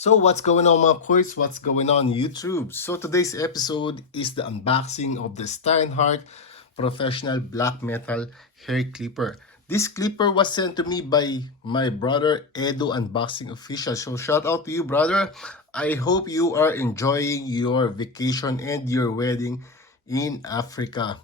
So what's going on mga boys? What's going on YouTube? So today's episode is the unboxing of the Steinhart professional black metal hair clipper. This clipper was sent to me by my brother Edo Unboxing Official. So shout out to you brother. I hope you are enjoying your vacation and your wedding in Africa.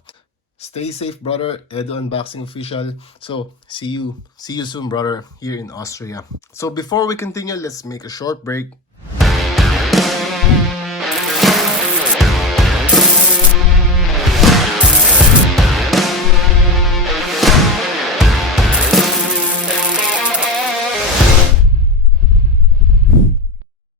Stay safe, brother. Edo Unboxing Official. So, see you soon, brother, here in Austria. So, before we continue, let's make a short break.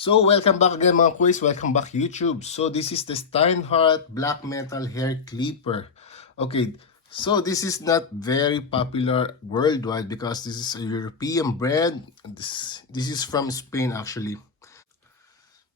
So, welcome back again, mga quiz. Welcome back, YouTube. So, this is the Steinhart Black Metal Hair Clipper. Okay, so this is not very popular worldwide because this is a European brand. This is from Spain, actually.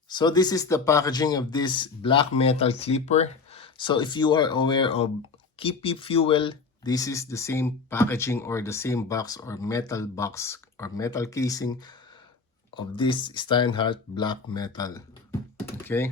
So this is the packaging of this black metal clipper. So if you are aware of Kippy Fuel, this is the same packaging or the same box or metal casing of this Steinhart black metal. Okay,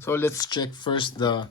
so let's check first the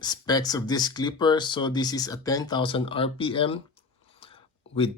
specs of this clipper. So this is a 10,000 RPM with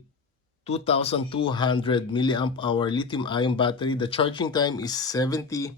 2,200 milliamp hour lithium ion battery. The charging time is 70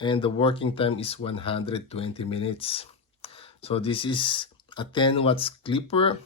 and the working time is 120 minutes. So this is a 10 watts clipper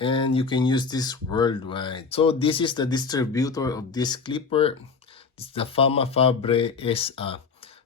and you can use this worldwide. So this is the distributor of this clipper. It's the Fama Fabre SA.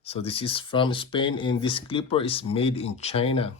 So this is from Spain and this clipper is made in China.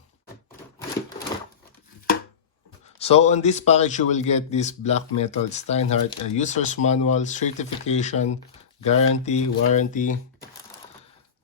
So on this package you will get this black metal Steinhart, a user's manual, certification, guarantee, warranty,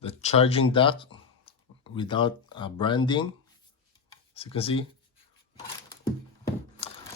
the charging dock without branding, as you can see.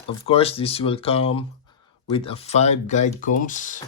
Of course, this will come with a 5 guide combs,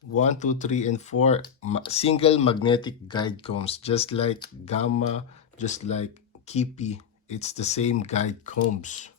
1, 2, 3, and 4 single magnetic guide combs, just like Gamma, just like Kippy. It's the same guide combs.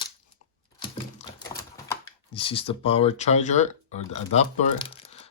This is the power charger or the adapter,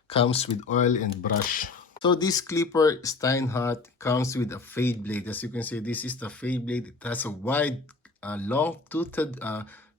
comes with oil and brush. So this clipper Steinhart comes with a fade blade. As you can see, this is the fade blade. It has a wide, long-toothed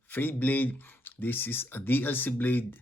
fade blade. This is a DLC blade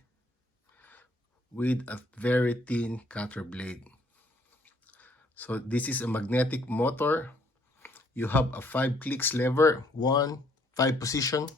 with a very thin cutter blade. So this is a magnetic motor. You have a 5 clicks lever, 5 position.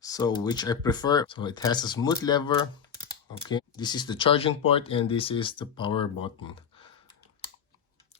So which I prefer. So it has a smooth lever. Okay, this is the charging port and this is the power button.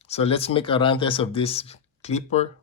So let's make a run test of this clipper.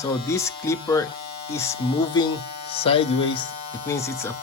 So this clipper is moving sideways. It means it's a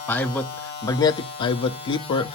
magnetic pivot clipper.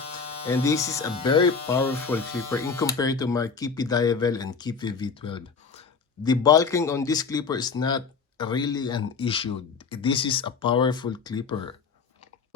And this is a very powerful clipper in compared to my Kippy Diavel and Kippy V12. The bulking on this clipper is not really an issue. This is a powerful clipper.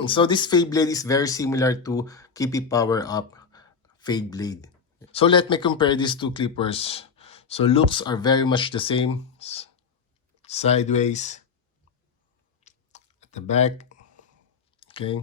So this fade blade is very similar to Kippy Power Up fade blade. So let me compare these two clippers. So looks are very much the same. Sideways, at the back. Okay.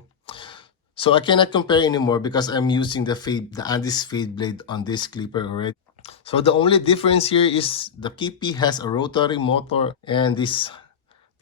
So I cannot compare anymore because I'm using the Andis fade blade on this clipper already. So the only difference here is the Kippy has a rotary motor and this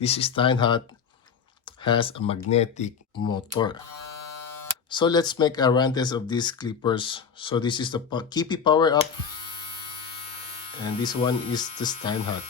Steinhart has a magnetic motor. So let's make a run test of these clippers. So this is the Kippy Power Up and this one is the Steinhart.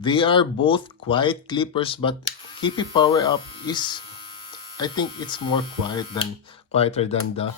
They are both quiet clippers, but Kippy Power Up is, I think it's more quieter than the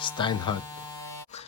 Steinhart.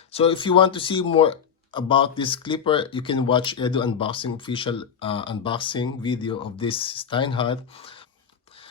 So if you want to see more about this clipper, you can watch Edo Unboxing official unboxing video of this Steinhart.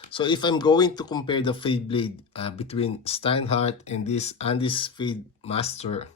So if I'm going to compare the fade blade between Steinhart and this Andis Fade Master,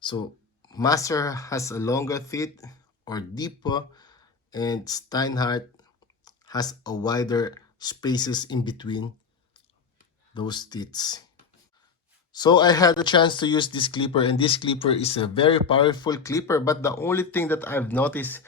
so Master has a longer teeth or deeper, and Steinhart has a wider spaces in between those teeth. So I had a chance to use this clipper and this clipper is a very powerful clipper, but the only thing that I've noticed,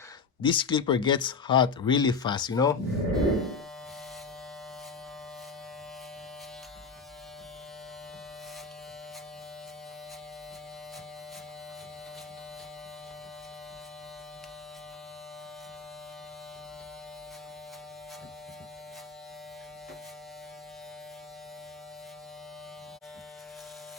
this clipper gets hot really fast, you know?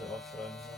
Wieder aufschreiben. So.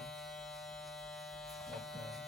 Aufnehmen.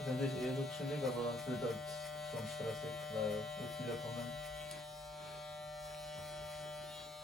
Ist natürlich eh so chillig, aber es wird halt schon stressig, weil so viele kommen.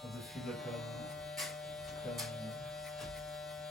Und so viele können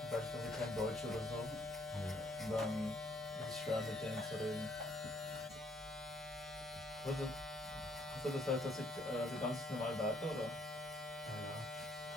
beispielsweise kein Deutsch oder so. Und dann ist es schwer mit denen zu reden. Also das heißt, dass ich also ganz normal weiter, oder? Ja.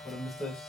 Oder müsst ihr euch,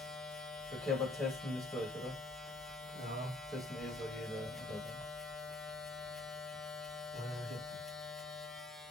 okay, aber testen müsst ihr euch, oder? Ja. Testen eh so jede oder so.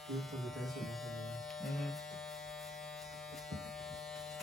Ich hab von der Tessel machen. Mhm.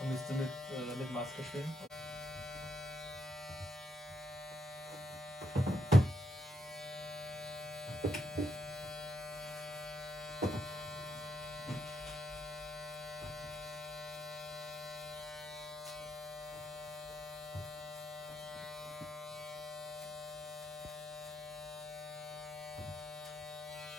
Und müsst ihr mit Maske spielen?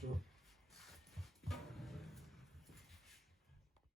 Ciao.